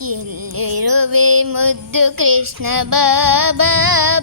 ಎಲ್ಲಿರುವೆ ಮುದ್ದು ಕೃಷ್ಣ ಬಾಬಾ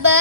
ಬಾ,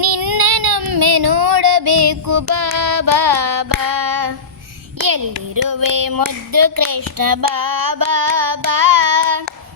ನಿನ್ನನೊಮ್ಮೆ ನೋಡಬೇಕು ಬಾಬಾ ಬಾ. ಎಲ್ಲಿರುವೆ ಮುದ್ದು ಕೃಷ್ಣ ಬಾಬಾ ಬಾ,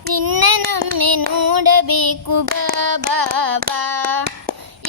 ನಿನ್ನನೊಮ್ಮೆ ನೋಡಬೇಕು ಬಾಬಾ ಬಾ.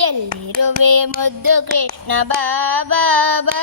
ಎಲ್ಲಿರುವೆ ಮುದ್ದು ಕೃಷ್ಣ ಬಾಬಾ ಬಾ,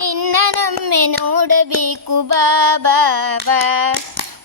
ನಿನ್ನನೊಮ್ಮೆ ನೋಡಬೇಕು ಬಾಬಾ ಬಾ.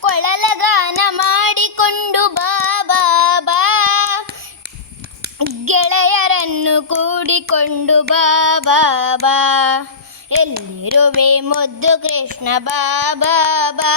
ಕೊಳಲ ಗಾನ ಮಾಡಿಕೊಂಡು ಬಾಬಾ ಬಾ, ಗೆಳೆಯರನ್ನು ಕೂಡಿಕೊಂಡು ಬಾಬಾ ಬಾ. ಎಲ್ಲಿರುವೆ ಮುದ್ದು ಕೃಷ್ಣ ಬಾಬಾ ಬಾ,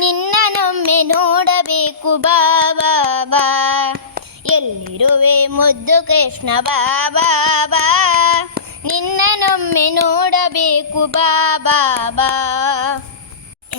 ನಿನ್ನನೊಮ್ಮೆ ನೋಡಬೇಕು ಬಾಬಾ ಬಾ. ಎಲ್ಲಿರುವೆ ಮುದ್ದು ಕೃಷ್ಣ ಬಾಬಾ ಬಾ, ನಿನ್ನನೊಮ್ಮೆ ನೋಡಬೇಕು ಬಾಬಾ ಬಾ.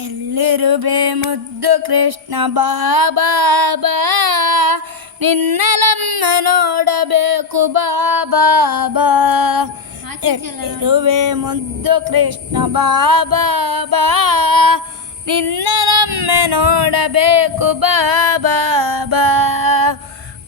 ಎಲ್ಲಿರುವೆ ಮುದ್ದು ಕೃಷ್ಣ ಬಾಬಾ ಬಾ, ನಿನ್ನಲೊಮ್ಮೆ ನೋಡಬೇಕು ಬಾಬಾ ಬಾ. ಎಲ್ಲಿರುವೆ ಮುದ್ದು ಕೃಷ್ಣ ಬಾಬಾ ಬಾ, ನಿನ್ನಲೊಮ್ಮೆ ನೋಡಬೇಕು ಬಾಬಾ ಬಾ.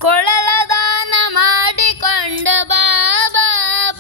ಕೊಳಲ ದಾನ ಮಾಡಿಕೊಂಡು ಬಾಬಾ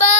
ಬಾ,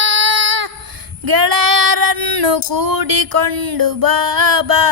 ಗೆಳೆಯರನ್ನು ಕೂಡಿಕೊಂಡು ಬಾಬಾ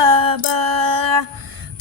ಬಾ.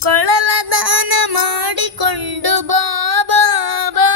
ಕೊಳಲ ದಾನ ಮಾಡಿಕೊಂಡು ಬಾಬಾ ಬಾ,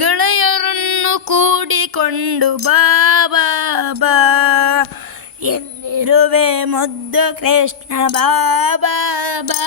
ಗೆಳೆಯರನ್ನು ಕೂಡಿಕೊಂಡು ಬಾಬಾ ಬಾ. ಎಲ್ಲಿರುವೆ ಮುದ್ದು ಕೃಷ್ಣ ಬಾಬಾ ಬಾ,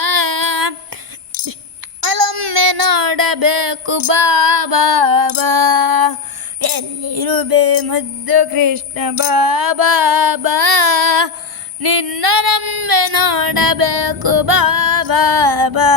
ಅಲ್ಲೊಮ್ಮೆ ನೋಡಬೇಕು ಬಾಬಾ ಬಾ. ಎಲ್ಲಿರುವೆ ಮುದ್ದು ಕೃಷ್ಣ ಬಾಬಾ ಬಾ, ನಿನ್ನನೊಮ್ಮೆ ನೋಡಬೇಕು ಬಾಬಾ ಬಾ.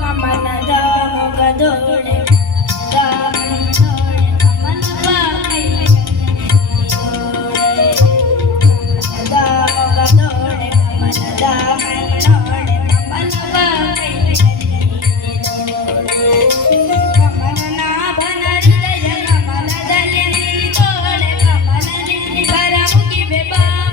ಕಮಲದ ಮೊಗದೊಡೆ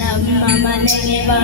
ನಮ್ಮ ಮನೆಗೆ ಬಾ.